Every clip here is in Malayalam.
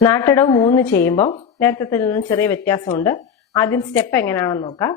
നാട്ടടവ് 3 ചെയ്യുമ്പോൾ നേരത്തെ നിന്നും ചെറിയ വ്യത്യാസമുണ്ട്. ആദ്യം സ്റ്റെപ്പ് എങ്ങനെയാണെന്ന് നോക്കാം.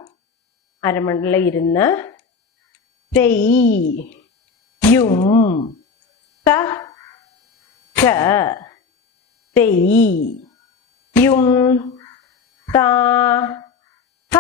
അരമണ്ടല ഇരുന്ന് തെയ് യും ത ക തെയ് യും ത ഹ.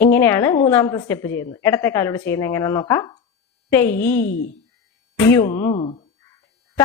ഇങ്ങനെയാണ് മൂന്നാമത്തെ സ്റ്റെപ്പ് ചെയ്യുന്നത്. ഇടത്തെ കാലോട് ചെയ്യുന്നത് എങ്ങനെയാണെന്ന് നോക്കാം. തെയ് യും ത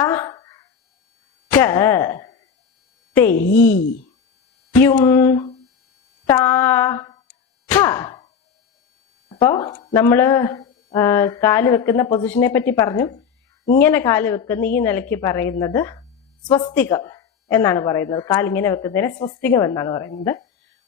ക തെയ് യും ത ഹ. അപ്പോ നമ്മള് കാല് വെക്കുന്ന പൊസിഷനെ പറ്റി പറഞ്ഞു. ഇങ്ങനെ കാല് വെക്കുന്ന ഈ നിലയ്ക്ക് പറയുന്നത് സ്വസ്തികം എന്നാണ് പറയുന്നത്. കാലിങ്ങനെ വെക്കുന്നതിനെ സ്വസ്തികം എന്നാണ് പറയുന്നത്.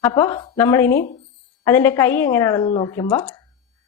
അപ്പോ നമ്മൾ ഇനി അതിന്റെ കൈ എങ്ങനെയാണെന്ന് നോക്കുമ്പോ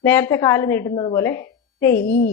നേരത്തെ കാല് നീട്ടുന്നത് പോലെ തെയ്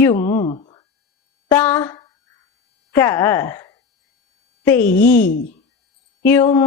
യും ത ക തെയ് യും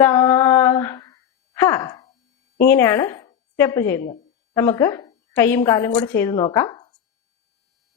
ത ഹ. ഇങ്ങനെയാണ് സ്റ്റെപ്പ് ചെയ്യുന്നത്. നമുക്ക് കൈയും കാലും കൂടെ ചെയ്ത് നോക്കാം.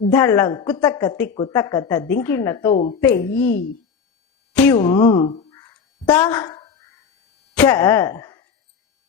ധളം കുത്തക്ക തിക്കു തക്ക തിങ്കിണ്ണത്തോം തെയ് യും ത ക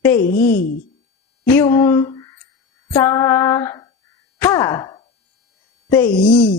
തെയ് യും ത ഹ തെയ്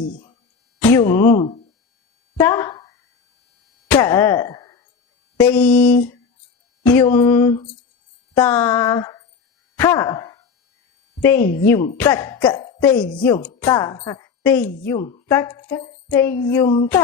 യും ത ക തെയ് യും ത ഹ തെയ്യും തക്ക തെയ്യും ത ഹ തെയ്യും തക്ക തെയ്യും ത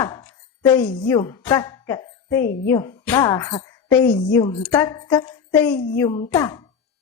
തെയ്യും തക്ക തെയ്യും ത ഹ തെയ്യും തക്ക തെയ്യും ത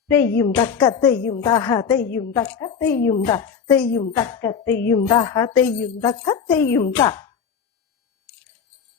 തെയ്യും തക്ക തെയ്യും ത ഹ തെയ്യും തക്ക തെയ്യും ത തെയ്യും തക്ക തെയ്യും ത ഹ തെയ്യും തക്ക തെയ്യും ത.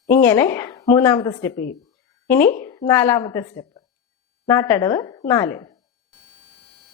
ഇങ്ങനെ മൂന്നാമത്തെ സ്റ്റെപ്പ് ചെയ്യും. ഇനി നാലാമത്തെ സ്റ്റെപ്പ് നാട്ടടവ് 4.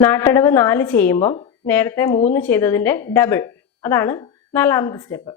നാട്ടടവ് 4 ചെയ്യുമ്പോൾ നേരത്തെ 3 ചെയ്തതിന്റെ ഡബിൾ, അതാണ് നാലാമത്തെ സ്റ്റെപ്പ്.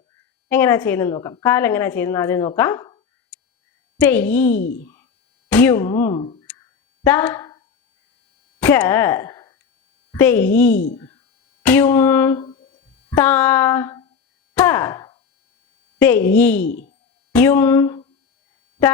എങ്ങനെയാ ചെയ്യുന്നത് നോക്കാം. കാലെങ്ങനെയാ ചെയ്യുന്നത് ആദ്യം നോക്കാം. തെയ് യും ത ക തെയ് യും ത ഹ തെയ് യും ത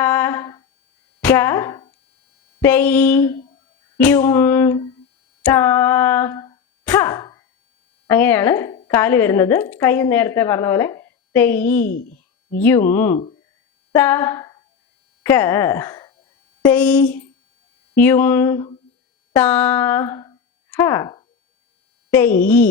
ക തെയ് യും ത ഹ. അങ്ങനെയാണ് കാല് വരുന്നത്. കൈയും നേരത്തെ പറഞ്ഞ പോലെ തെയ് യും ത ക തെയ് യും ത ഹ തെയ്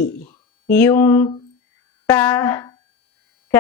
യും ത ക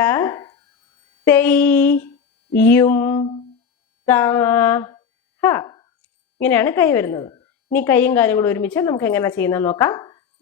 തെയ് യും ത ഹ. ഇങ്ങനെയാണ് കൈ വരുന്നത്. ഇനി കൈയും കാലും കൂടെ ഒരുമിച്ച് നമുക്ക് എങ്ങനെ ചെയ്യുന്നത് നോക്കാം.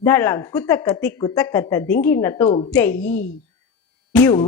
ധളം കുത്തക്ക തിക്കു തക്ക തിങ്കിണ്ണത്തോം തെയ് യും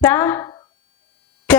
ത ക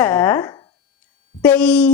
തെയ്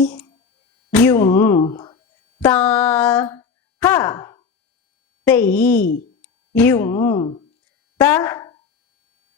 യും ത ഹ തെയ് യും ത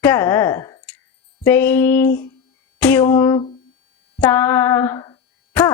ക തെയ് യും ത ഹ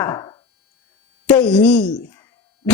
തെയ്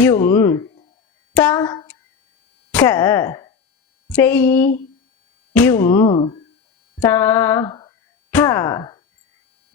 യും ത ക തെയ് യും ത ഹ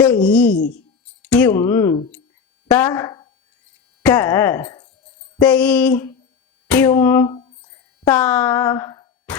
തെയ് യും ത ക തെയ് യും ത ഹ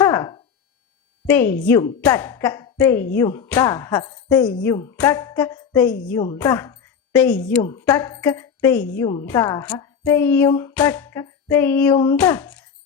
തെയ്യും തക്ക തെയ്യും ത ഹ തെയ്യും തക്ക തെയ്യും ത തെയ്യും തക്ക തെയ്യും ത ഹ തെയ്യും തക്ക തെയ്യും ത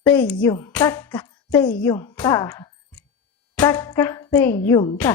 തെയ്യും തക്ക തെയ്യും ത തക്ക തെയ്യും ത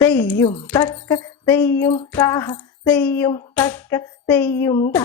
തെയ്യും തക്ക തെയ്യും ത തെയ്യും തക്ക തെയ്യും ത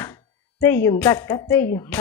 തെയ്യും തക്ക തെയ്യും ത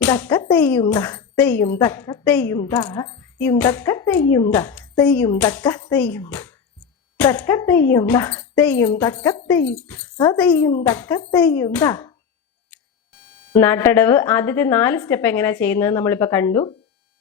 തക്ക തെയ്യും ത തെയ്യും തക്ക തെയ്യും ത യും തക്ക തെയ്യും ത തെയ്യും തക്ക തെയ്യും തക്ക തെയ്യും ത തെയ്യും തക്ക തെയ്യും തെയ്യും തക്ക തെയ്യും ത. നാട്ടടവ് ആദ്യത്തെ 4 സ്റ്റെപ്പ് എങ്ങനെയാ ചെയ്യുന്നത് നമ്മളിപ്പോ കണ്ടു.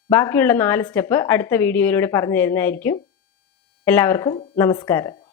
ബാക്കിയുള്ള 4 സ്റ്റെപ്പ് അടുത്ത വീഡിയോയിലൂടെ പറഞ്ഞു തരുന്നതായിരിക്കും. എല്ലാവർക്കും നമസ്കാരം.